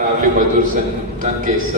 आपली मजदूर संगठन के इस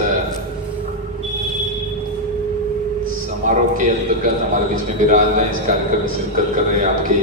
समारोह के अंतर्गत हमारे बीच में विराज रहे, इस कार्यक्रम में शिरकत कर रहे हैं। आपके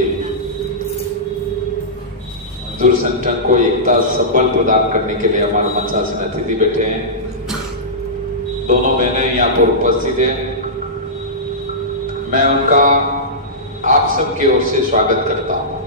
मजदूर संगठन को एकता सबल प्रदान करने के लिए हमारे मंचासीन अतिथि बैठे हैं। दोनों बहनें यहाँ पर उपस्थित हैं। मैं उनका आप सबकी ओर से स्वागत करता हूं।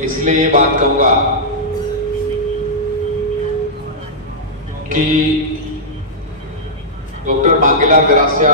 इसलिए ये बात कहूंगा कि डॉक्टर मांगेलाल गरासिया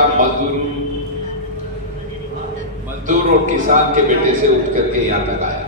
मजदूर और किसान के बेटे से उठ करके यहां तक आया।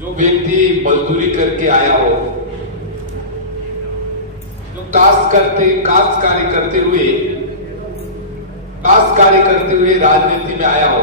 जो व्यक्ति मजदूरी करके आया हो, जो काश्तकारी करते हुए राजनीति में आया हो,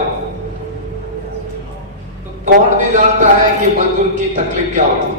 तो कौन नहीं जानता है कि मजदूर की तकलीफ क्या होती है।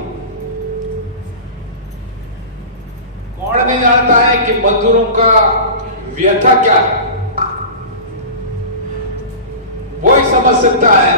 कौन नहीं जानता है कि मजदूरों का व्यथा क्या है। वो ही समझ सकता है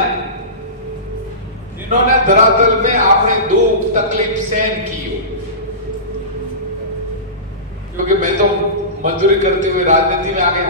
जिन्होंने धरातल में आपने दुख तकलीफ सहन की हो। क्योंकि मैं तो मजदूरी करते हुए राजनीति में आ गया,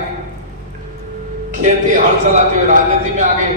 खेती हल चलाते हुए राजनीति में आ गए,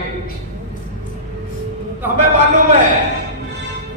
तो हमें मालूम है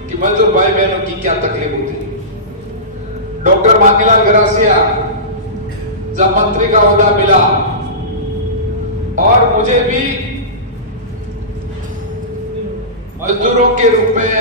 कि मजदूर भाई बहनों की क्या तकलीफ होती है। डॉक्टर मांगेलाल गरासिया जब मंत्री का ओहदा मिला और मुझे भी मजदूरों के रूप में,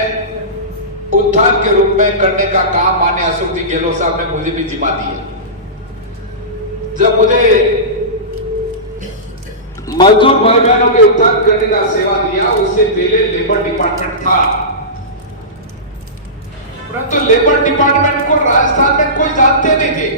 उत्थान के रूप में करने का काम माननीय अशोक जी गहलोत साहब ने मुझे भी जिम्मा दिया। जब मुझे मजदूर भाई बहनों के उत्थान करने का सेवा दिया, उससे पहले लेबर डिपार्टमेंट था, परंतु लेबर डिपार्टमेंट को राजस्थान में कोई जानते नहीं थे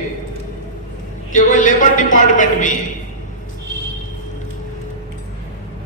कि वो लेबर डिपार्टमेंट भी।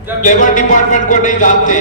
जब लेबर डिपार्टमेंट को नहीं जानते,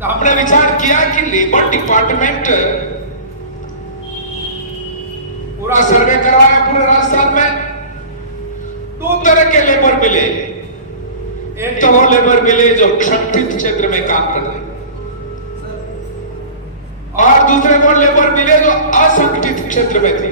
तो हमने विचार किया कि लेबर डिपार्टमेंट पूरा सर्वे करवाया पूरे राजस्थान में। दो तरह के लेबर मिले। एक तो वो लेबर मिले जो संगठित क्षेत्र में काम कर रहे, और दूसरे वो लेबर मिले जो असंगठित क्षेत्र में थे।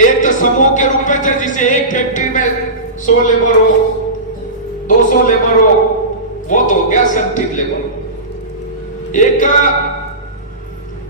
एक तो समूह के रूप में थे, जिसे एक फैक्ट्री में 100 लेबर हो, 200 लेबर हो, वो तो हो गया संगठित लेबर। एक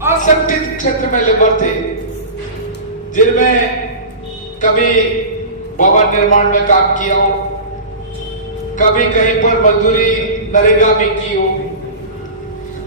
असंगठित क्षेत्र में लेबर थे, जिनमें कभी भवन निर्माण में काम किया हो, कभी कहीं पर मजदूरी नरेगा में की हो,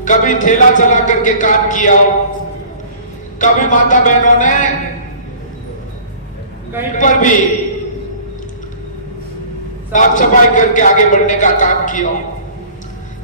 कभी ठेला चला करके काम किया हो, कभी माता बहनों ने कहीं पर भी साफ सफाई करके आगे बढ़ने का काम किया हो।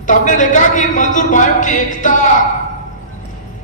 तो हमने देखा कि मजदूर भाइयों की एकता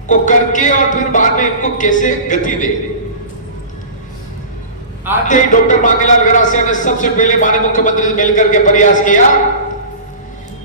को करके और फिर बाद में इनको कैसे गति दे। आते ही डॉक्टर मांगेलाल गरासिया ने सबसे पहले माननीय मुख्यमंत्री से मिलकर के प्रयास किया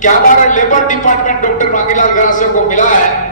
कि हमारा labour department doctor Mangelal Garasia को मिला है।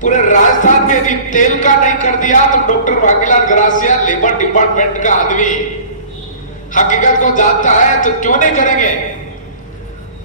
पूरे राजस्थान में यदि तेल का नहीं कर दिया तो doctor Mangelal Garasia labour department का आदमी हकीकत को जानता है, तो क्यों नहीं करेंगे।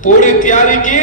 पूरी तैयारी की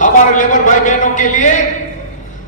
हमारे लेबर भाई बहनों के लिए।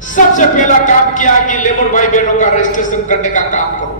सबसे पहला काम किया कि लेबर भाई बहनों का रजिस्ट्रेशन करने का काम करो।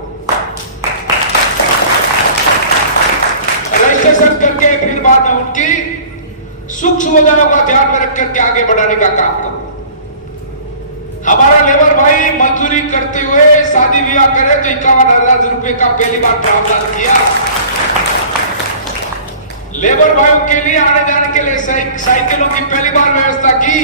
रजिस्ट्रेशन करके फिर बाद में उनकी सुख सुविधाओं का ध्यान में रख करके आगे बढ़ाने का काम करो। हमारा लेबर भाई मजदूरी करते हुए शादी ब्याह करे तो 51,000 रुपए का पहली बार प्रावधान किया। लेबर भाइयों के लिए आने जाने के लिए साइकिलों की पहली बार व्यवस्था की।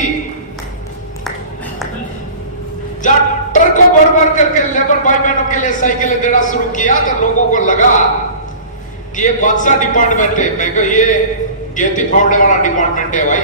जब ट्रकों भर करके लेबर भाई बहनों के लिए साइकिलें देना शुरू किया, तो लोगों को लगा कि ये कौन सा डिपार्टमेंट है। मैं कहा ये गेती फावड़े वाला डिपार्टमेंट है भाई।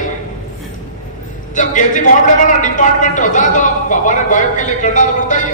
जब गेती फावड़े वाला डिपार्टमेंट होता तो हमारे भाइयों के लिए करना पड़ता ही।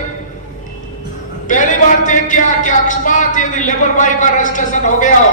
पहली बार तय किया कि अकस्मात यदि लेबर भाई का रजिस्ट्रेशन हो गया हो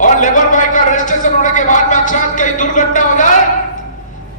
और लेबर भाई का रजिस्ट्रेशन होने के बाद में अकस्मात कहीं दुर्घटना हो जाए,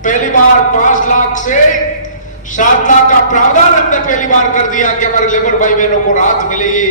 पहली बार 5 लाख से 7 लाख का प्रावधान हमने पहली बार कर दिया कि हमारे लेबर भाई बहनों को राहत मिलेगी।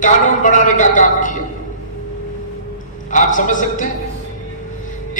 कानून बनाने का काम किया। आप समझ सकते हैं?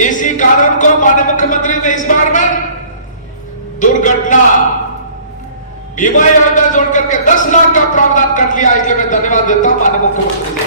इसी कानून को माननीय मुख्यमंत्री ने इस बार में दुर्घटना बीमा योजना जोड़ करके 10 लाख का प्रावधान कर लिया। इसलिए मैं धन्यवाद देता हूं माननीय मुख्यमंत्री जी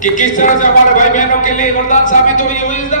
कि किस तरह से हमारे भाई बहनों के लिए वरदान साबित हुई योजना।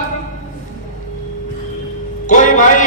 कोई भाई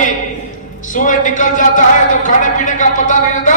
सुबह निकल जाता है तो खाने पीने का पता नहीं रहता।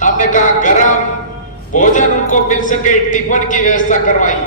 हमने कहा गरम भोजन उनको मिल सके, टिफिन की व्यवस्था करवाई।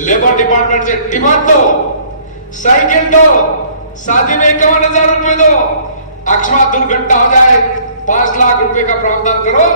लेबर डिपार्टमेंट से टिफिन दो, साइकिल दो, शादी में 51,000 रुपए दो, अकस्मात दुर्घटना हो जाए 5 लाख रुपए का प्रावधान करो।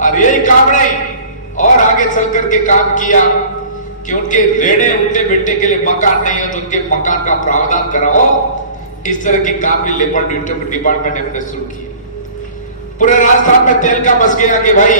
और यही काम नहीं और आगे चल करके काम किया कि उनके रहने उठने बैठने के लिए मकान नहीं है तो उनके मकान का प्रावधान कराओ। इस तरह की काम भी लेबर डिपार्टमेंट ने शुरू किया। पूरे राजस्थान में तेल का बस गया कि भाई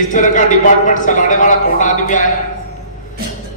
इस तरह का डिपार्टमेंट चलाने वाला कौन आदमी आया।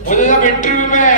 मुझे जब इंटरव्यू में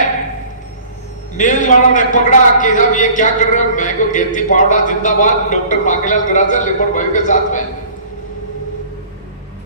न्यूज वालों ने पकड़ा कि साहब ये क्या कर रहे हो, मैं को गेती पावड़ा जिंदाबाद, डॉक्टर मांगीलाल गरासिया लेबर भाई के साथ में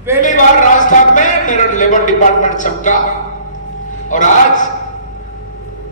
पहली बार राजस्थान में मेरा लेबर डिपार्टमेंट चमका। और आज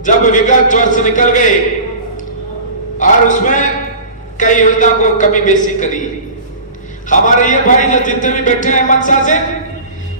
जब विगत वर्ष निकल गए और उसमें कई योजना को कमी बेसी करी। हमारे ये भाई जो जितने भी बैठे हैं मनसा से,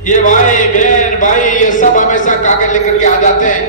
ये भाई बहन भाई ये सब हमेशा कागज लेकर के आ जाते हैं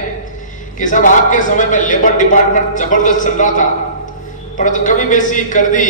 कि सब आपके समय में लेबर डिपार्टमेंट जबरदस्त चल रहा था, परंतु कमी बेसी कर दी।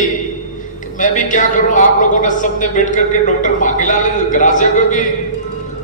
मैं भी क्या करूं, आप लोगों ने सबने बैठ करके डॉक्टर मांगीलाल गरासिया को भी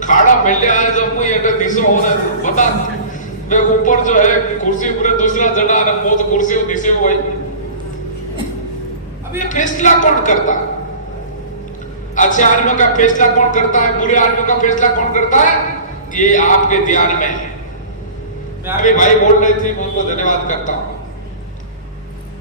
खाड़ा मिल लिया है जो मुझे दिशो होना बता ऊपर जो है कुर्सी पूरे दूसरा जना मोद कुर्सी दिशे में वही। अब ये फैसला कौन करता है? अच्छे आदमियों का फैसला कौन करता है, बुरे आदमियों का फैसला कौन करता है? ये आपके ध्यान में है। मैं अभी भाई बोल रही थी, उनको धन्यवाद करता हूं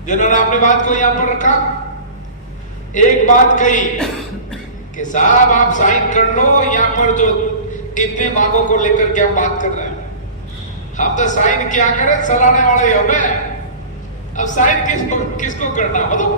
जिन्होंने अपनी बात को यहां पर रखा। एक बात कही कि साहब आप साइन कर लो, यहां पर जो इतने मांगों को लेकर के हम बात कर रहे हैं, हम तो साइन क्या करें, चलाने वाले हमें। अब साइन किसको करना बताओ?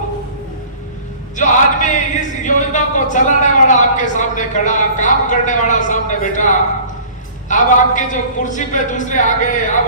जो आदमी इस योजना को चलाने वाला आपके सामने खड़ा, काम करने वाला सामने बैठा, अब आपके जो कुर्सी पे दूसरे आ गए, अब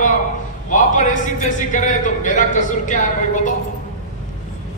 वहां पर ऐसी तैसी करे तो मेरा कसूर क्या है भाई बताओ?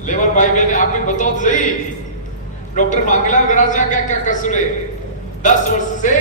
लेबर भाई बहन आप भी बताओ तो सही, डॉक्टर मांगीलाल गरासिया क्या क्या कसूर है? 10 वर्ष से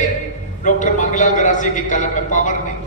डॉक्टर मांगीलाल गरासिया की कलम में पावर नहीं।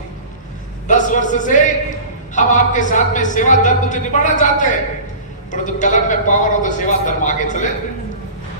10 वर्ष से हम आपके साथ में सेवा धर्म तो निभाना चाहते हैं, परंतु कलम में पावर हो तो सेवा धर्म आगे चले,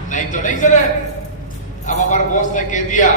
नहीं तो नहीं चले। अब हमारे बॉस ने कह दिया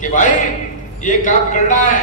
कि भाई ये काम करना है,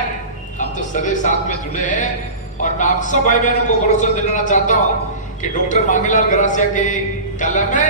हम तो सदैव साथ में जुड़े हैं। और मैं आप सब भाई बहनों को भरोसा दिलाना चाहता हूं कि डॉक्टर मांगीलाल गरासिया के कलम में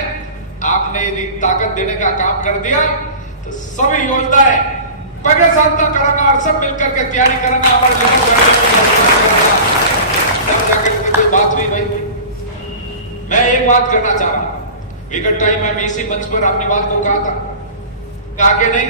आपने यदि ताकत देने का काम कर दिया तो सभी योजनाएं पगे साधना करूंगा और सब मिलकर के तैयारी करूंगा। हमारे कोई बात हुई भाई, मैं एक बात करना चाह रहा हूं। विगत टाइम में इसी मंच पर अपनी बात को कहा था, कहा कि नहीं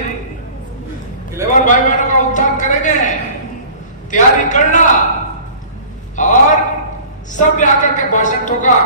लेबर भाई बहनों का उत्थान करेंगे, तैयारी करना। और सब ने आकर के भाषण ठोका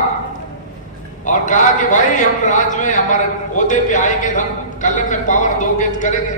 और कहा कि भाई हम राज्य में हमारे ओहदे पे आएंगे तो हम कलम में पावर दोगे तो करेंगे।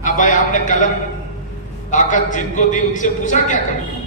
अब भाई आपने कलम ताकत जिनको दी उनसे पूछा क्या करेंगे?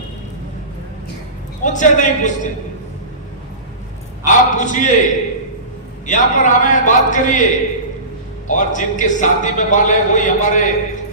उनसे नहीं पूछते, आप पूछिए, यहां पर हमें बात करिए। और जिनके शादी में बाल है वही हमारे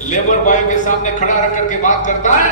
लेबर भाइयों के सामने खड़ा रख करके बात करता है,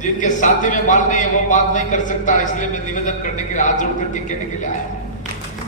जिनके शादी में बाल नहीं है वो बात नहीं कर सकता। इसलिए मैं निवेदन करने के लिए हाथ जोड़ करके कहने के लिए आया हूं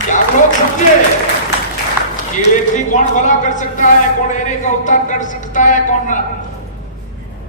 कि आप लोग समझिए कि व्यक्ति कौन भला कर सकता है, कौन एरिया का उत्थान कर सकता है, कौन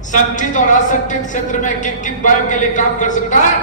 संगठित और असंगठित क्षेत्र में किन किन भाइयों के लिए काम कर सकता है।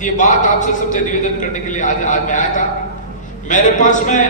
ये बात आपसे सबसे निवेदन करने के लिए आज मैं आया था। मेरे पास में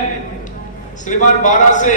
श्रीमान 12 से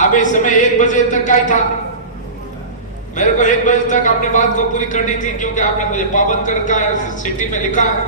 अभी समय 1 बजे तक का ही था। मेरे को 1 बजे तक अपनी बात को पूरी करनी थी, क्योंकि आपने मुझे पाबंद कर रखा है, सिटी में लिखा है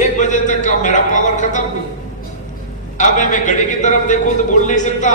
1 बजे तक का मेरा पावर खत्म। अब मैं घड़ी की तरफ देखूं तो भूल नहीं सकता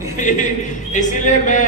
इसीलिए मैं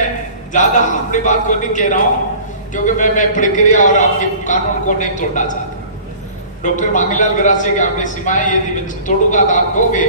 ज्यादा अपनी बात को नहीं कह रहा हूं, क्योंकि मैं प्रक्रिया और आपके कानून को नहीं तोड़ना चाहता। डॉक्टर मांगीलाल गरासिया की आपने सीमाएं यदि मैं तोड़ूंगा तो आप कहोगे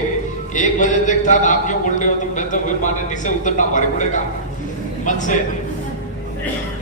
1 बजे तक था ना, आप क्यों बोल रहे हो? तो मैं तो फिर माने नीचे उतरना भारी पड़ेगा मन से।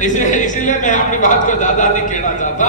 इसीलिए मैं अपनी बात को ज्यादा नहीं कहना चाहता।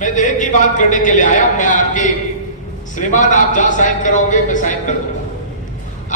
मैं तो एक ही बात करने के लिए आया। मैं आपकी श्रीमान, आप जहां साइन कराओगे मैं साइन कर दूंगा।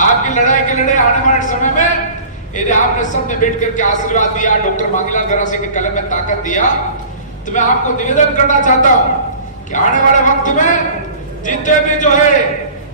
आपकी लड़ाई के लड़े आने वाले समय में यदि आपने सबने बैठ करके आशीर्वाद दिया, डॉक्टर मांगीलाल गरासिया के कलम में ताकत दिया, तो मैं आपको निवेदन करना चाहता हूं कि आने वाले वक्त में जितने भी जो है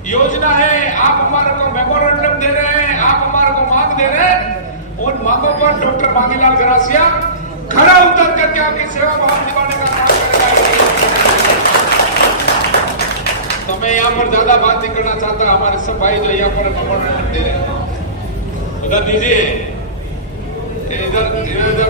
योजना है, आप हमारे को मेमोरेंडम दे रहे हैं, आप हमारे को मांग दे रहे हैं, उन मांगों पर डॉक्टर मांगीलाल गरासिया खड़ा उतर करके आपकी सेवा भाव निभाने का काम करेगा। तो मैं यहाँ पर ज्यादा बात नहीं करना चाहता। हमारे सब भाई जो यहाँ पर मेमोरेंडम दे रहे हैं, उधर दीजिए, इधर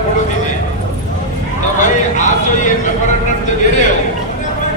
फोटो दीजिए। तो भाई आप जो ये मेमोरेंडम दे रहे हो,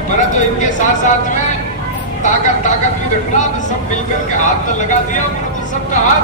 परंतु इनके साथ साथ में ताकत भी रखना। तो सब मिलकर के हाथ तो लगा दिया, परंतु सबका हाथ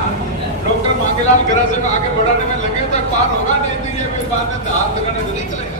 डॉक्टर मांगीलाल गरासिया को आगे बढ़ाने में लगे तो पार होगा, नहीं तो ये भी बाद में हाथ लगाने से नहीं चलेगा।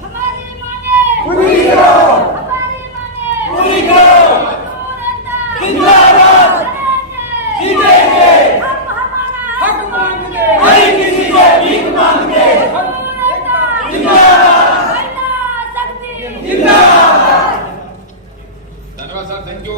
हमारी मांगे पूरी करो, हमारी मांगे पूरी करो, जिंदाबाद जीतेंगे। हम हमारा हक मांगते नहीं किसी से भीख मांगते। जिंदाबाद शक्ति जिंदाबाद। धन्यवाद सर, थैंक यू,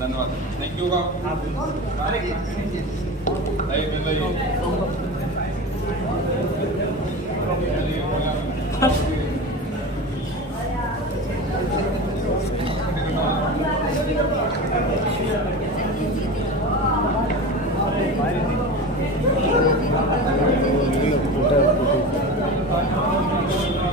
धन्यवाद, थैंक यू।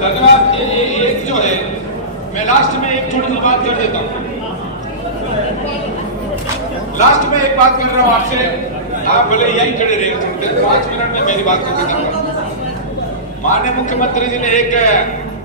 धन्यवाद। एक जो है, मैं लास्ट में एक थोड़ी सी बात कर देता हूं। लास्ट में एक बात कर रहा हूं आपसे, आप भले यहीं खड़े रहे, 5 मिनट में मेरी बात को खत्म करूं। माननीय मुख्यमंत्री जी ने एक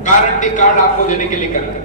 गारंटी कार्ड आपको देने के लिए कर दिया।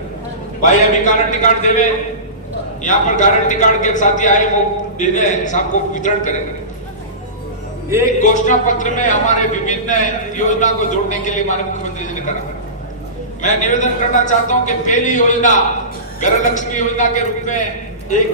भाई अभी गारंटी कार्ड देवे, यहाँ पर गारंटी कार्ड के साथी आए, वो देने सबको वितरण करेंगे। एक घोषणा पत्र में हमारे विभिन्न योजना को जोड़ने के लिए माननीय मुख्यमंत्री जी ने करा। मैं निवेदन करना चाहता हूं कि पहली योजना घर लक्ष्मी योजना के रूप में एक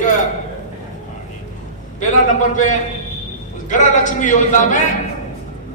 पहला नंबर पे घर लक्ष्मी योजना में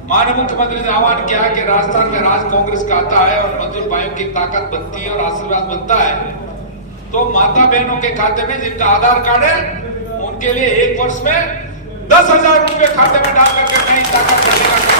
माननीय मुख्यमंत्री ने आह्वान किया कि राजस्थान में राज कांग्रेस का आता है और मजदूर भाइयों की ताकत बनती है और आशीर्वाद बनता है, तो माता बहनों के खाते में जिनका आधार कार्ड है उनके लिए 1 वर्ष में 10,000 रुपए खाते में डाल करके नई ताकत करने का काम।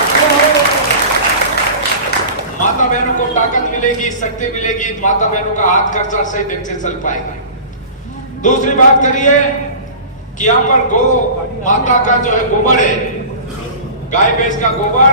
माता बहनों को ताकत मिलेगी, शक्ति मिलेगी, माता बहनों का हाथ खर्चा सही ढंग से चल पाएगा। दूसरी बात करिए कि यहाँ पर गौ माता का जो है गोबर है, गाय भैंस का गोबर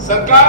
सरकार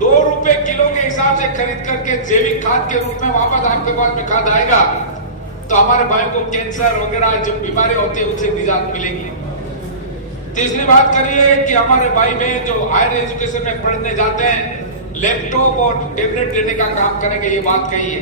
2 रुपए किलो के हिसाब से खरीद करके जैविक खाद के रूप में वापस आपके पास में खाद आएगा, तो हमारे भाइयों को कैंसर वगैरह जो बीमारी होती है उससे निजात मिलेगी। तीसरी बात करिए कि हमारे भाई बहन जो हायर एजुकेशन में पढ़ने जाते हैं, लैपटॉप और टैबलेट देने का काम करेंगे, ये बात कही है।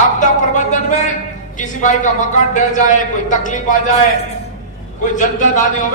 आपदा प्रबंधन में किसी भाई का मकान ढह जाए, कोई तकलीफ आ जाए, कोई जनधन आने हो,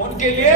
उनके लिए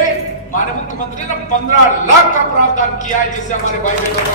माननीय मुख्यमंत्री ने 15 लाख का प्रावधान किया है, जिससे हमारे भाई बहनों को।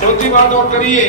चौथी बात और करिए,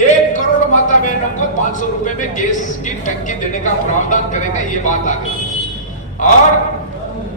1 करोड़ माता बहनों को 500 रुपए में गैस की टंकी देने का प्रावधान करेगा, ये बात आ गई। और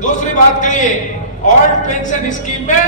दूसरी बात कहिए, ओल्ड पेंशन स्कीम में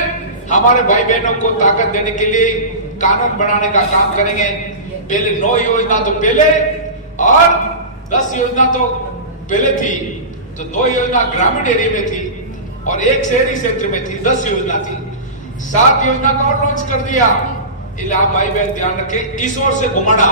हमारे भाई बहनों को ताकत देने के लिए कानून बनाने का काम करेंगे। पहले 9 योजना तो पहले और 10 योजना तो पहले थी, तो 2 योजना ग्रामीण एरिया में थी और 1 शहरी क्षेत्र में थी, 10 योजना थी। 7 योजना का और लॉन्च कर दिया। इसलिए आप भाई बहन ध्यान रखें, इस ओर से घुमाना।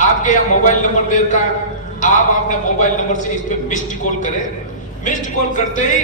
आपके यहाँ मोबाइल नंबर देता है, आप अपने मोबाइल नंबर से इस पे मिस्ड कॉल करें। मिस्ड कॉल करते ही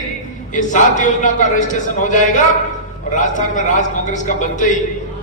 ये 7 योजना का रजिस्ट्रेशन हो जाएगा और राजस्थान में राज कांग्रेस का बनते ही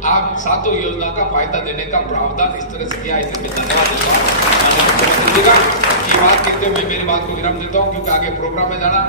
आप 7 योजना का फायदा देने का प्रावधान इस तरह से किया। इसलिए मैं धन्यवाद देता हूँ। ये बात कहते हुए मेरी बात को विराम देता हूँ, क्योंकि आगे प्रोग्राम में जाना।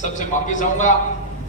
सबसे माफी चाहूंगा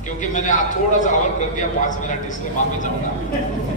कि क्योंकि मैंने आज थोड़ा सा हवन कर दिया 5 मिनट, इसलिए माफी चाहूंगा।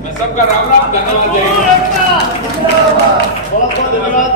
मैं सबका राम राम, धन्यवाद। बहुत बहुत धन्यवाद।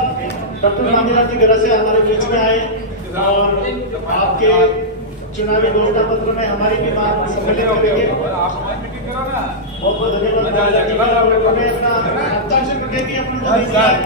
डॉक्टर मांगीलाल जी घर से हमारे बीच में आए और आपके चुनावी घोषणा पत्र में हमारी भी बात सम्मिलित करेंगे। बहुत बहुत धन्यवाद। अपना हस्ताक्षर करके भी अपने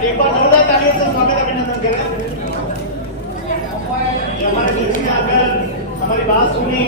एक बार जोरदार तालियों से स्वागत अभिनंदन करें। हमारे बीच में आकर हमारी बात सुनी,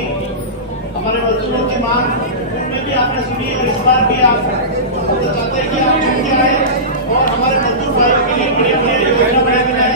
हमारे मजदूरों की मांग उनमें भी आपने सुनी और इस बार भी आप चाहते हैं कि आप चुन के आए और हमारे मजदूर भाइयों के लिए बड़े बड़े योजना बना बनाए,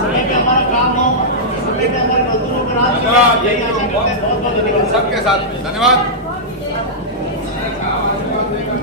समय में हमारा काम हो, समय में हमारे मजदूरों को राहत मिले, यही आशा करते हैं। बहुत बहुत धन्यवाद सबके साथ धन्यवाद।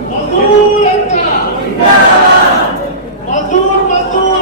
मजदूर एकता, मजदूर मजदूर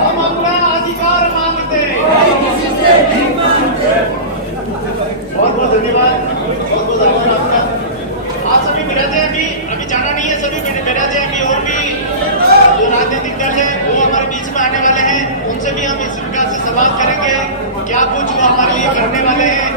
हम अपना अधिकार मांगते हैं। बहुत बहुत धन्यवाद, बहुत बहुत आभार आपका। आप सभी विराजे अभी जाना नहीं है, सभी विराजे अभी और भी जो राजनीतिक दल है वो हमारे बीच में आने वाले हैं, उनसे भी हम इस प्रकार से सवाल करेंगे क्या कुछ वो हमारे लिए करने वाले हैं,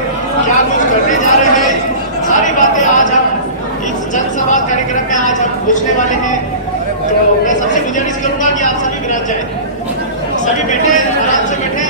क्या कुछ करने जा रहे हैं। सारी बातें आज हम इस जनसंवाद कार्यक्रम में आज हम पूछने वाले हैं। तो मैं सबसे गुजारिश करूंगा कि आप सभी विराज जाए, सभी बैठे, आराम से बैठे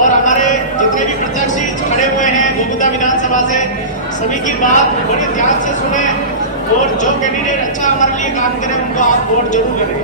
और हमारे जितने भी प्रत्याशी खड़े हुए हैं गोकुता विधानसभा से, सभी की बात बड़े ध्यान से सुने और जो कैंडिडेट अच्छा हमारे लिए काम करे उनको आप वोट जरूर करें।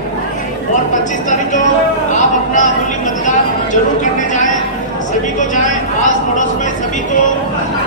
और 25 तारीख को आप अपना मूल्य मतदान जरूर करने जाएं, सभी को जाएं, आस पड़ोस में सभी को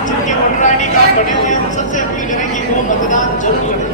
जिनके वोटर ID कार्ड बने हुए हैं उन सबसे अपील करें कि वो मतदान जरूर करें।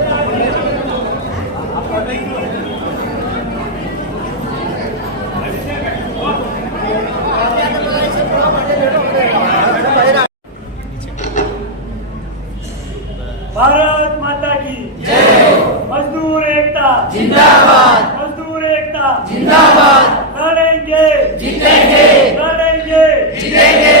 भारत माता की जय। मजदूर एकता जिंदाबाद, मजदूर एकता जिंदाबाद। लड़ेंगे जीतेंगे, लड़ेंगे जीतेंगे।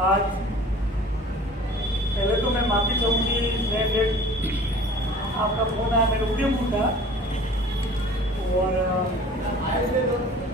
आज पहले तो मैं माफी चाहूंगी, मैं आपका फोन आया, मेरे उदयपुर था और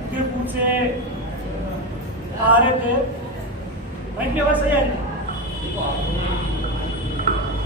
उदयपुर से आ रहे थे। मैं की आवाज सही आ रही?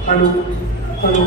Hello hello.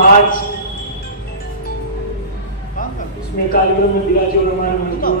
आज इसमें कार्यक्रम में विराज और हमारे मजदूर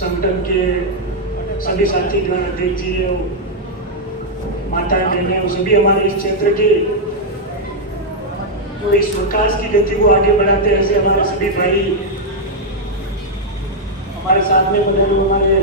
संगठन के सभी साथी गण अध्यक्ष जी और माता बहने और सभी हमारे इस क्षेत्र के जो इस विकास की गति को आगे बढ़ाते हैं, ऐसे हमारे सभी भाई हमारे साथ में बने हुए हमारे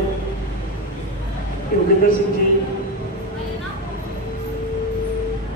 योगेंद्र सिंह जी।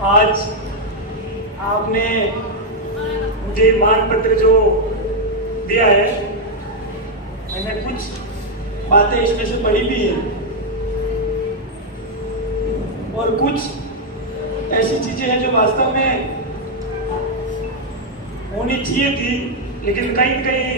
आज आपने मुझे मान पत्र जो दिया है, मैंने कुछ बातें इसमें से पढ़ी भी है और कुछ ऐसी चीजें हैं जो वास्तव में होनी चाहिए थी, लेकिन कहीं कहीं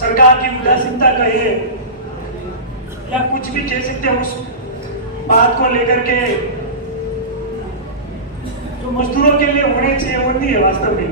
सरकार की उदासीनता कहे या कुछ भी कह सकते हैं, उस बात को लेकर के जो मजदूरों के लिए होने चाहिए वो नहीं है वास्तव में।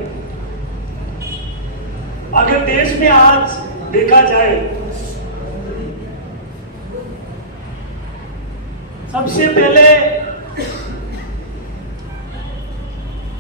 अगर देश में आज देखा जाए, सबसे पहले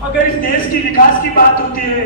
अगर इस देश की विकास की बात होती है,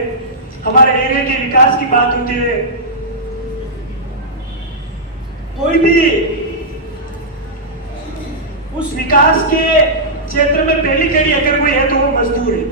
हमारे एरिया के विकास की बात होती है, कोई भी उस विकास के क्षेत्र में पहली कड़ी अगर कोई है तो वो मजदूर है।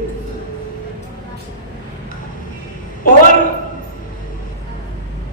और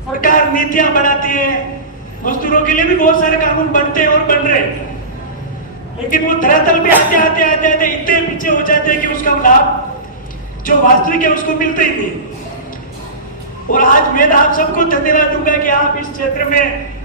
सरकार नीतियां बनाती है, मजदूरों के लिए भी बहुत सारे कानून बनते हैं और बन रहे हैं, लेकिन वो धरातल पे आते आते आते आते इतने पीछे हो जाते हैं कि उसका लाभ जो वास्तविक है उसको मिलता ही नहीं। और आज मैं आप सबको धन्यवाद दूंगा कि आप इस क्षेत्र में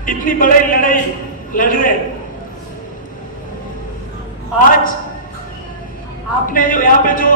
इतनी बड़ी लड़ाई लड़ रहे हैं। आज आपने जो यहाँ पे जो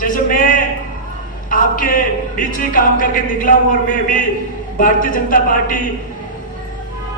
जैसे मैं आपके बीच में काम करके निकला हूं और मैं भी भारतीय जनता पार्टी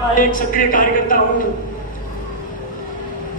का एक सक्रिय कार्यकर्ता हूं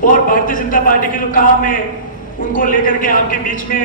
और भारतीय जनता पार्टी के जो काम है उनको लेकर के आपके बीच में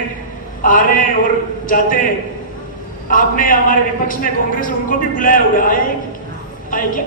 आ रहे हैं और जाते हैं। आपने हमारे विपक्ष में कांग्रेस उनको भी बुलाया होगा, आए क्या?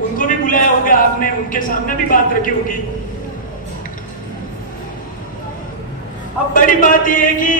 उनको भी बुलाया होगा आपने, उनके सामने भी बात रखी होगी। अब बड़ी बात यह है कि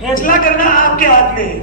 फैसला करना आपके हाथ में है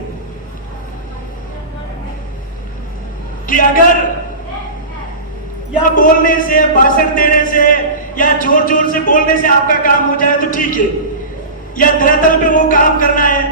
कि अगर या बोलने से, भाषण देने से या जोर जोर से बोलने से आपका काम हो जाए तो ठीक है, या धरातल पे वो काम करना है।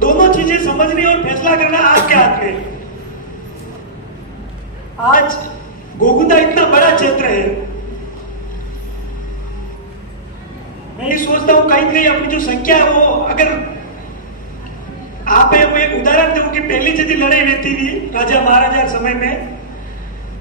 दोनों चीजें समझनी और फैसला करना आपके हाथ में। आज गोगुदा इतना बड़ा क्षेत्र है, मैं ये सोचता हूं कहीं कहीं अपनी जो संख्या है वो, अगर आप वो एक उदाहरण दूं कि पहली जदी लड़ाई रहती थी राजा महाराजा समय में,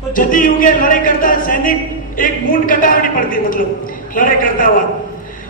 तो जदी युगे लड़ाई करता सैनिक एक मूंड कटावनी पड़ती, मतलब लड़ाई करता हुआ।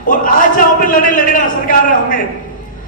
और आज जहां पे लड़े लड़ेगा सरकार हमें,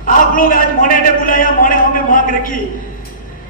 आप लोग आज मोने ने बुलाया, मोने हमें मांग रखी,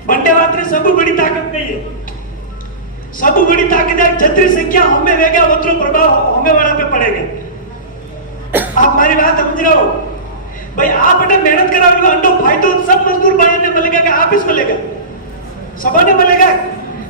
बंटे मात्र सब बड़ी ताकत नहीं है, सब बड़ी ताकत है। जतरी संख्या हमें वेगा उतरो प्रभाव हमें वाला पे पड़ेगा। आप हमारी बात समझ रहे हो भाई? आप बेटा मेहनत कराओगे, अंडो फायदो सब मजदूर भाई ने मिलेगा कि आप इस मिलेगा, सबने मिलेगा।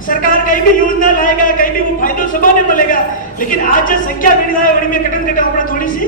सरकार कहीं भी योजना लाएगा, कहीं भी वो फायदो सबने मिलेगा, लेकिन आज जो संख्या बढ़ी में कटन कटा अपना थोड़ी सी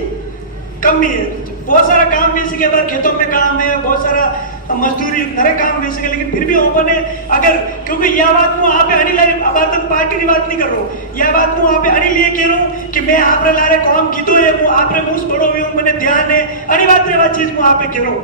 कमी है। बहुत सारा काम भी सके, खेतों में काम है, बहुत सारा मजदूरी नरे काम भी सके, लेकिन फिर भी ओपन है। अगर क्योंकि यह बात मैं आप अनिल बात पार्टी की बात नहीं कर रहा हूँ, यह बात मैं आप अनिल लिए कह रहा हूँ कि मैं आप लारे काम कीधो है, वो आप मुंह बड़ो हुई हूँ, मैंने ध्यान है अनिवार्य चीज मैं आप कह रहा हूँ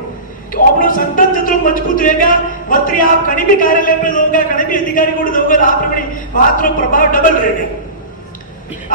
कि अपनो संगठन जितना मजबूत रहेगा, वत्री आप कहीं भी कार्यालय पे दोगे, कहीं भी अधिकारी को दोगे, तो आप अपनी बात रो प्रभाव डबल रहेगा।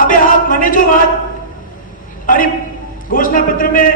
अबे आप मैंने जो बात अरे घोषणा पत्र में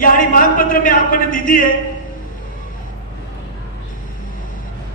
या मांग पत्र में आपने दी दी है,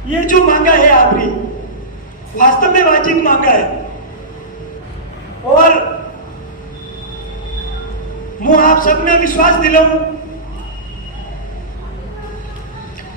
ये जो मांगा है आपने वास्तव में वाजिब मांगा है। और मैं आप सब में विश्वास दिलाऊं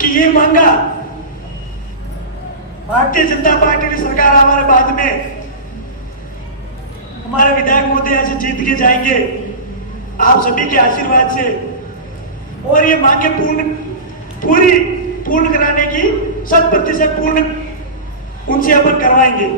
कि ये मांगा भारतीय जनता पार्टी की सरकार हमारे बाद में हमारे विधायक महोदय से जीत के जाएंगे आप सभी के आशीर्वाद से, और ये मांगे पूर्ण कराने की 100% पूर्ण उनसे अपन करवाएंगे।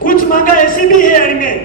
कुछ मांगा ऐसी भी है इनमें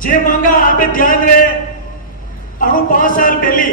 जे मांगा आप ध्यान रहे, अणु 5 साल पहले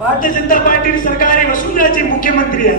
भारतीय जनता पार्टी की सरकार है, वसुंधरा जी मुख्यमंत्री है,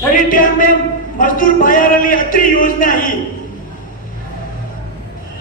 तभी टाइम में मजदूर पाया रही अत्री योजना ही।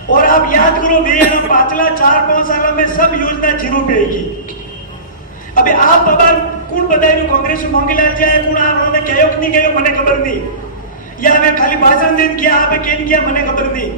और आप याद करो पांचला 4-5 साल में सब योजना जीरो पे आएगी। अबे आप बाबा कौन बताए कांग्रेस में मोंगीलाल जाए कौन आपने कहो कि नहीं कहो मने खबर नहीं, या हमें खाली भाषण दिन किया आप केन किया मने खबर नहीं,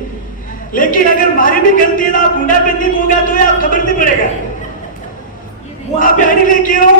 लेकिन अगर मारी भी गलती है आप मुंडा पे नहीं होगा तो आप खबर नहीं पड़ेगा। वहां पे आने लेके हूं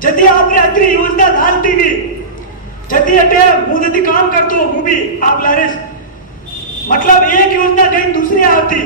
जदि आपने अत्री योजना डालती भी जदि अटे मुझे काम करते हो भी आप लारे, मतलब एक योजना कहीं दूसरी आती,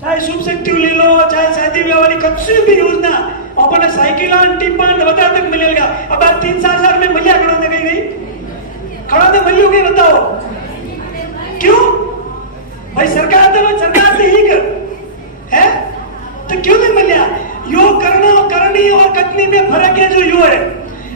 चाहे शुभ शक्ति ले लो, चाहे शादी विवाह वाली कच्ची भी योजना अपने साइकिल टिप्पण बता तक मिलेगा। अब 3-4 साल में मलिया खड़ा दे गई खड़ा दे मलियो गई, बताओ क्यों भाई? सरकार से ही कर है तो क्यों नहीं मिलिया? यो करना करनी और कटनी में फर्क है जो यो है।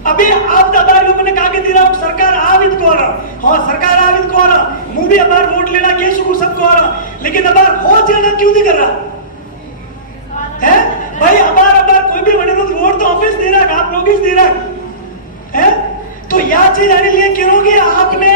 अभी आप दबार मैंने कहा दे रहा हूं सरकार आविद को रहा, हाँ सरकार आविद को रहा, मुंह भी अबार वोट लेना के सबको आ रहा, लेकिन अबार हो जाना क्यों नहीं कर रहा है भाई? अबार कोई भी बने वोट तो ऑफिस दे रहा, आप लोग दे रहा है, तो यह चीज आने लिए कहोगे आपने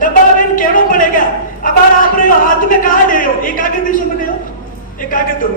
दबाव इन कहना पड़ेगा। अबार आप रहे हो हाथ में कहा दे हो, एक आगे दिशा में हो, एक आगे दो,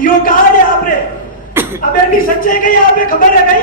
यो कार्ड है आपने, अब एंडी सच्चे गई आप खबर है गई।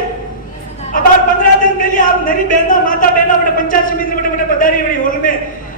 अब आप 15 दिन पहले आप नरी बहना माता बहना बड़े पंचायत समिति बड़े पधारी बड़ी हॉल में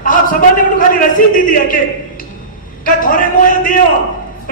आप सभा ने बड़ो खाली रसीद दी दी है कि थोड़े मोए दियो,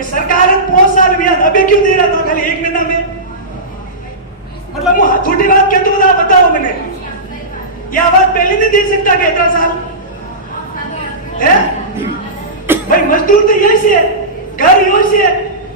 सरकार 5 साल भी अबे क्यों दे रहा था खाली 1 महीना में? मतलब वो छोटी बात क्या तो बताओ मैंने, यह बात पहले नहीं दे सकता कि इतना साल है भाई? मजदूर तो यही से, घर यही से,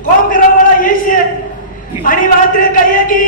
काम करा वाला यही से, अनिवार्य बात रे कही है कि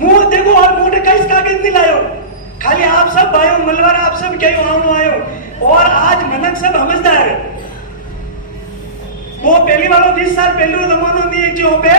मुंह देखो और मोटे कई कागज नहीं लायो, खाली आप सब भाइयों मलवार आप सब कहीं आनो आयो और आज मनक सब समझदार है। वो पहली बार 20 साल पहले जमानो नहीं एक जो पे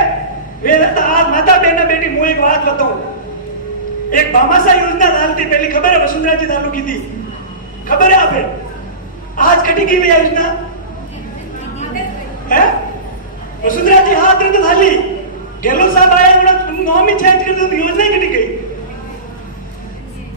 वे रहता आज माता बहना बेटी मुंह एक बात बताऊं, एक भामाशा योजना डालती पहले खबर है वसुंधरा जी चालू की थी, खबर है आपे आज कटी की हुई योजना है वसुंधरा जी हाथ रख डाली गेलो साहब आए उन्होंने नौमी चेंज कर दो योजना कटी गई।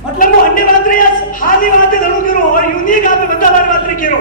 मतलब वो अन्य बात रही हाली बातें धड़ो करो और यूनिक आप बता बात रही करो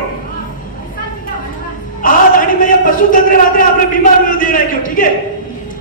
आज आणि में ये पशुधन बात रहे आपने बीमार में दे रहा है क्यों ठीक है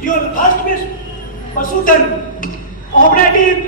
यो फर्स्ट में पशुधन आपने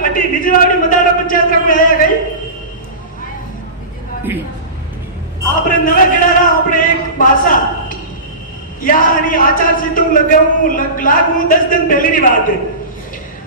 अटी विजयवाड़ी मदारा पंचायत का कोई आया गई आपने नवे गडारा आपने एक भाषा या आणि आचार संहिता लगाऊं लागू 10 दिन पहले की बात है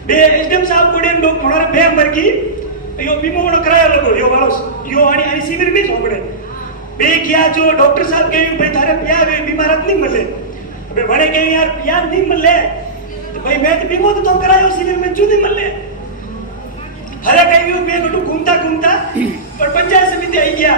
बे एसडीएम साहब कोडे लोग म्हणा बे अंबर की यो बीमो वणो कराया लोगो यो वालो यो आणि शिविर में झोपड़े बे किया जो डॉक्टर साहब के भाई थारे पिया वे बीमारत नहीं मिले अबे बड़े के यार पिया नहीं मिले तो भाई मैं तो बीमो तो करायो शिविर में क्यों नहीं मिले हरे कहीं मैं गटू घूमता घूमता पर पंचायत समिति आई गया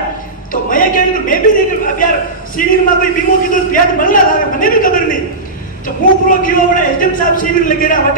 तो मैं कहीं मैं भी देख अब यार शिविर में कोई बीमो की तो पिया तो मिलना था मैंने भी खबर नहीं तो मुंह प्रो कियो बड़ा एसडीएम साहब शिविर लगे रहा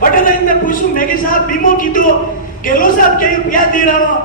बटे लाइन में पूछूं मैं कि साहब बीमो की तो गेलो साहब कहीं पिया दे रहा हूं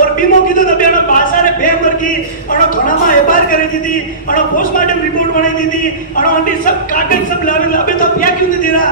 और बीमो की तो बेनो भाषा रे बेमर की अणो थोड़ा में एफआईआर करे दी थी अणो पोस्टमार्टम रिपोर्ट बनाई दी थी अणो आंटी सब कागज सब लावे लावे तो पिया क्यों नहीं दे रहा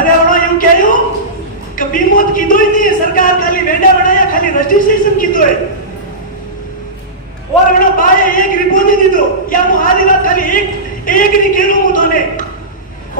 अरे अणो यूं कहयो कि बीमो की तो ही नहीं है सरकार खाली वेंडा बनाया खाली रजिस्ट्रेशन की तो है और अणो बाय एक रिपोर्ट नहीं दी दो या मु हाली बात खाली एक नहीं केरो मु तोने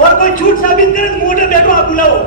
और कोई झूठ साबित करे तो मोटे बैठो आप बुलाओ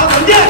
आप समझे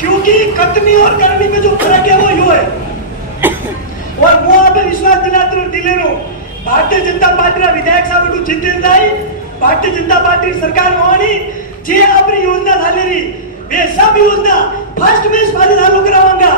क्योंकि कटनी और करनी में जो फर्क है वो यो है और वो आप विश्वास दिलाते दिले रो भारतीय जनता पार्टी विधायक साहब जितेंद्र भाई भारतीय जनता पार्टी सरकार होनी जे आपरी योजना धालेरी वे सब योजना फर्स्ट में स्वादी चालू करावांगा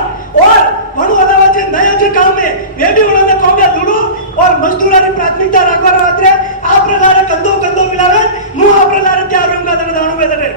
और वणु अलावा जे नया जे काम है वे भी उन्होंने कहूंगा जुड़ो और मजदूरानी प्राथमिकता रखवा रात्रे आप प्रकार कंदो कंदो मिलावे मु आप प्रकार तैयार रहूंगा तने दाणु में तने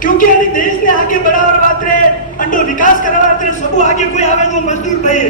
क्योंकि अभी देश ने आगे बढ़ावा रात्रे अंडो विकास करवा रात्रे सबू आगे कोई आवे तो मजदूर भाई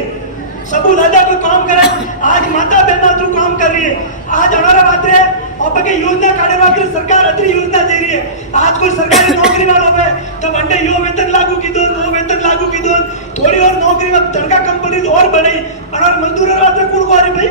सबू दादा कोई काम करे आज माता बहना तू काम कर रही है आज हमारा रात्रे और के योजना काढ़े वाले सरकार अतरी योजना दे रही है आज कोई सरकारी नौकरी वालों पे तो घंटे यो वेतन लागू की दो वो वेतन लागू की दो थोड़ी और नौकरी में तड़का कंपनी और बढ़ी और मजदूर रात्रे कुड़ को आ रही भाई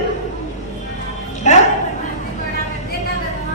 है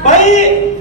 भाई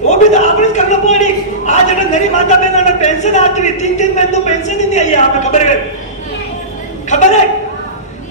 वो भी तो आपने करना पड़ी आज अगर मेरी माता बहना ने पेंशन आती हुई 3 महीनों पेंशन ही नहीं आई यहाँ पे खबर है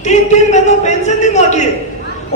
3 महीनों पेंशन नहीं मांगी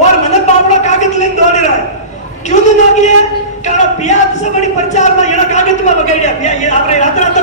और मनक बाबड़ा कागज लेने दौड़ रहा है क्यों नहीं मांगी है कारण पियाज से बड़ी प्रचार में ये कागज में बगाड़िया ये आपने रात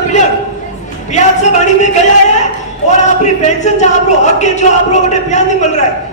पियाज से बड़ी में गया है और आपकी पेंशन जो आप हक है जो आप बटे पियाज नहीं मिल रहा है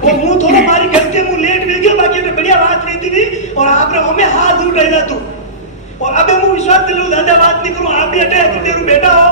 वो मुंह थोड़ा मारी गलती मुंह लेट भी गया बाकी में बढ़िया बात नहीं थी और आपने हमें हाथ दूर रहना तू और अब मैं विश्वास दिलूं ज्यादा बात नहीं करूं आप भी अटे तो बेटा हो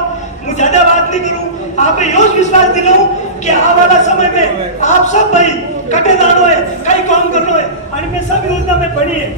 मैं ज्यादा बात नहीं करूं आप यो विश्वास दिलाऊं कि आने वाला समय में आप सब भाई कटे दानो है कई काम करनो है और मैं सब योजना में पड़ी है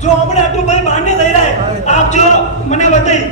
जो हमने अटू भाई मान्य दे रहा है आप जो मैंने बताई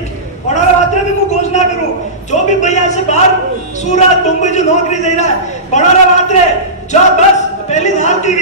और रात्रि में मैं घोषणा करूं जो भी भैया से बाहर सूरत मुंबई जो नौकरी दे रहा है बड़ा रात्रि जो बस पहली हाल थी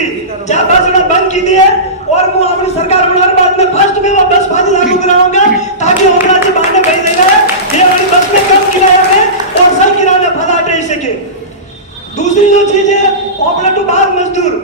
जहाँ बस बंद की दी है और वो अपनी सरकार बनाने बाद में फर्स्ट में वो बस फादी लागू कराऊंगा ताकि हमरा से बाहर भेज दे रहा है ये वाली बस में कम किराया में और सब किराया फदा हटे सके। दूसरी जो चीज है अपना तो बाहर मजदूर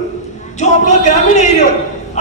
जो हम लोग ग्रामीण एरिया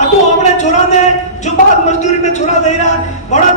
अटो हमने छोड़ा ने जो बात मजदूरी में छोड़ा दे रहा बड़ा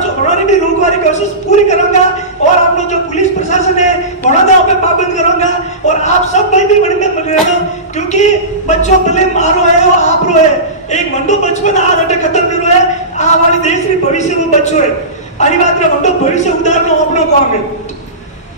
भी रोकने की कोशिश पूरी करूंगा और हम लोग जो पुलिस प्रशासन है बड़ा ने पे पाबंद करूंगा और आप सब भाई भी बड़ी में रहना क्योंकि बच्चों भले मारो है और आप रो है एक मंडो बचपन आज अटे खत्म नहीं रो है आ हमारी देश की भविष्य वो बच्चों है अरे बात रे मंडो भविष्य उदाहरण अपनो काम है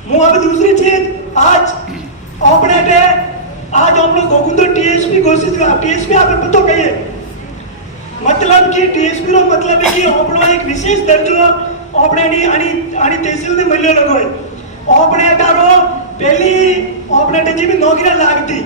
मु अब दूसरी चीज आज अपने आज हम लोग गोकुंदो टीएसपी घोषित हुआ टीएसपी आप पता कहिए मतलब कि टीएसपी रो मतलब है कि आपनो एक विशेष दर्जो आपने आणि तहसील ने मिल्यो लगो आपने तारो पहली आपने जी भी नौकरी लागती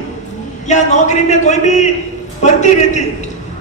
या नौकरी में कोई भी भर्ती रहती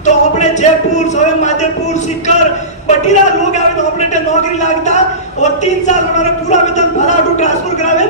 तो अपने जयपुर सवे माधेपुर सीकर बटीरा लोग आवे तो अपने नौकरी लागता और 3 साल उन्होंने पूरा वेतन फलाटू ट्रांसफर करावे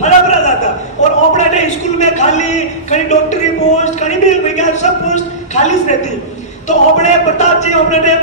फलावरा जाता और अपने स्कूल में खाली कहीं डॉक्टरी पोस्ट कहीं भी वैज्ञानिक सब पोस्ट खाली रहती तो अपने प्रताप जी अपने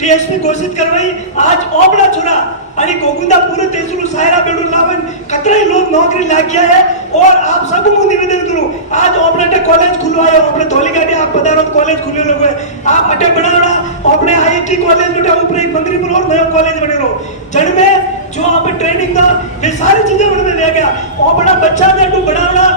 टीएसपी घोषित करवाई आज ओपड़ा छुरा आणि गोकुंदा पूरे तहसील सायरा बेडू लावन कतरे लोग नौकरी लाग गया है और आप सब को निवेदन करूं आज ओपड़े कॉलेज खुलवायो अपने धोली गाड़ी आप पधारो कॉलेज खुले लोग आप अटे बनावड़ा अपने आईआईटी कॉलेज में ऊपर एक मंत्रीपुर और नया कॉलेज बने रहो जड़ में जो आप ट्रेनिंग का ये सारी चीजें बनने रह गया ओपड़ा बच्चा ने तू बनावड़ा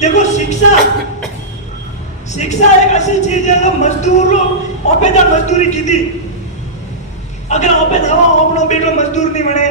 देखो शिक्षा एक ऐसी चीज है मजदूर ओपेदा मजदूरी की थी अगर ओपेद हवा अपनो बेटो मजदूर नहीं बने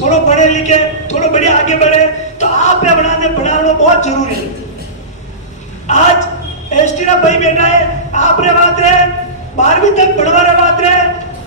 थोड़ो पढ़े लिखे थोड़ो बढ़िया आगे बढ़े तो आप पे बनाना बहुत जरूरी है आज एसटी ना भाई बेटा है आप रे बात रे 12वीं तक पढ़वा रे बात रे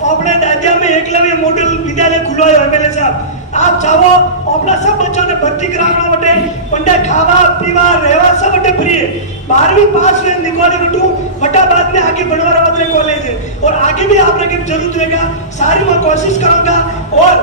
अपने दादिया में एकलव्य मॉडल विद्यालय खुलवायो एमएलए साहब आप चाहो अपना सब बच्चों ने भर्ती कराना बटे पंडे खावा पीवा रहवा सब बटे फ्री है 12वीं पास में निकाले बटू बटा बाद में आगे बढ़वा रहा है कॉलेज है और आगे भी आप लोगों की जरूरत रहेगा सारी मैं कोशिश करूंगा और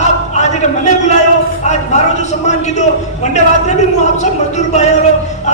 आप आज एक मने बुलायो आज मारो जो सम्मान की दो वंडे बात में भी मैं आप सब मजदूर भाई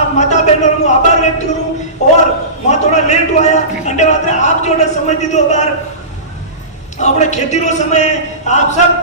आप माता बहनों को आभार व्यक्त करूं और मैं थोड़ा लेट हुआ अंडे बात में आप जो समय दी दो बार अपने खेती रो समय आप सब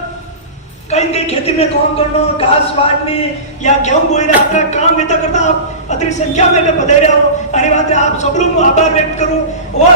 कहीं कहीं खेती में काम करना घास वाटनी या गेहूं बोई आपका काम बेता करता आप अति संख्या में बधाई रहे हो अरे बात है आप सब लोग आभार व्यक्त करूं और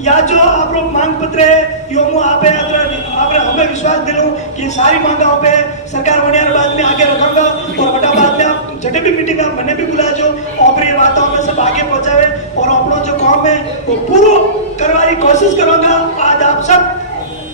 या जो आप लोग मांग पत्र है यो मु आप हमें विश्वास दिलूं कि सारी मांगा पे सरकार होने बाद में आगे रखूंगा और बटा बाद में आप जटे भी मीटिंग आप मैंने भी बुलाया जो और ये बातों में सब आगे पहुंचावे और अपना जो काम है वो पूरा करवाने की कोशिश करूंगा आज आप सब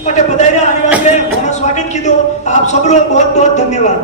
पटे बधाई आने वाले होना स्वागत की दो आप सब लोग बहुत बहुत धन्यवाद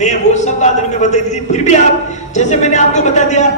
मैं वो सब बात उन्हें बताई थी फिर भी आप जैसे मैंने आपको बता दिया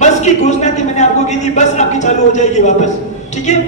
बस की घोषणा थी मैंने आपको की थी बस आपकी चालू हो जाएगी वापस ठीक है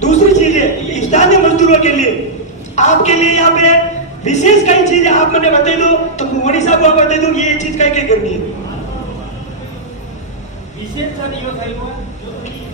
दूसरी चीज है स्थानीय मजदूरों के लिए आपके लिए यहाँ पे विशेष कई चीज आप मैंने बता दो तो मोदी साहब को बता दो ये चीज कई कई करनी है विशेष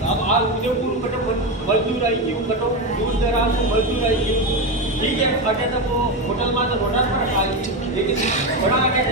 अब आज उदयपुर कटो मजदूर आई गયું कटो दूर दराज मजदूर आई गયું ठीक है अटे तो वो होटल में तो होटल पर खाई लेकिन बड़ा आगे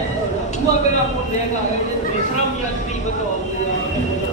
हुआ मेरा फोन देगा है विश्राम यात्री बताओ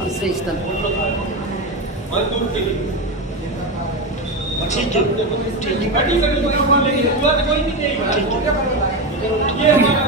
आश्रय स्थल मजदूर के लिए ठीक है कड़ी कड़ी तो लेकिन शुरुआत कोई भी नहीं ये हमारा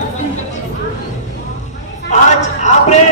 आज आपने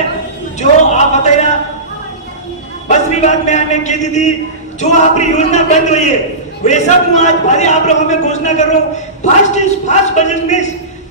जो आप बताया बस विभाग में आने की दीदी जो आपकी योजना बंद हुई है वे सब मैं आज भारी आप लोगों में घोषणा कर रहा हूँ फास्ट बजट में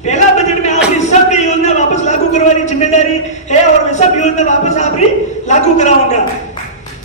पहला बजट में आपकी सब योजना वापस लागू करवाने की जिम्मेदारी है और वे सब योजना वापस आपकी लागू कराऊंगा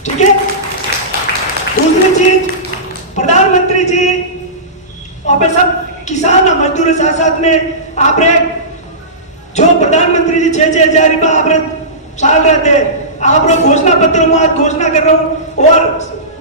ठीक है दूसरी चीज प्रधानमंत्री जी और सब किसान और मजदूर साथ साथ में आप जो प्रधानमंत्री जी 6,000 रुपया आप साल रहे थे आप लोग घोषणा पत्र में आज घोषणा कर रहा हूँ और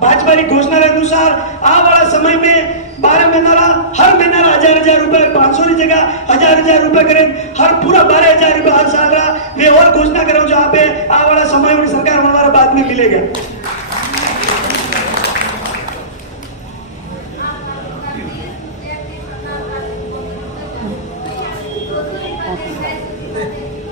भाजपा की घोषणा के अनुसार आ वाला समय में 12 महीना हर महीना 1,000 रुपए 500 की जगह 1,000 रुपए करें हर पूरा 12,000 रुपए हर साल रहा मैं और घोषणा कर रहा हूँ जहाँ पे आ वाला समय में सरकार हमारा बाद में मिलेगा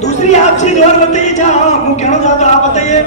दूसरी आप चीज और बताइए जहाँ हाँ कहना चाहता आप बताइए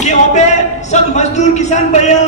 कि वहाँ पे सब मजदूर किसान भैया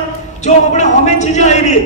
जो अपने हमें चीजें आई रही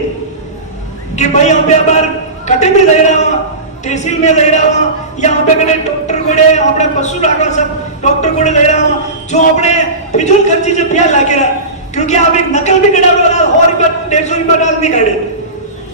कि भाई यहाँ पे अबार कटे भी रह रहा तहसील में रह रहा यहाँ पे कटे डॉक्टर कोड़े अपने पशु डॉक्टर सब डॉक्टर कोड़े रह रहा जो अपने फिजूल खर्ची से प्यार लागे रहा क्योंकि आप एक नकल भी कटा और 150 रुपया डाल नहीं काटे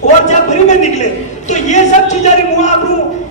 और जब फ्री में निकले तो ये सब चीजें मुँह आप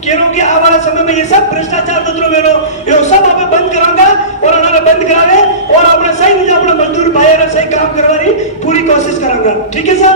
कह रहा हूँ कि आ वाला समय में ये सब भ्रष्टाचार तंत्र मेरो ये सब आप बंद कराऊंगा और उन्होंने बंद करावे और अपने सही निजा अपने मजदूर भाई सही काम करवाने पूरी कोशिश करूंगा ठीक है सर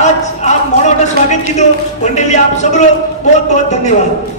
आज आप मोड़ो स्वागत की दो मंडली आप सब बहुत बहुत धन्यवाद।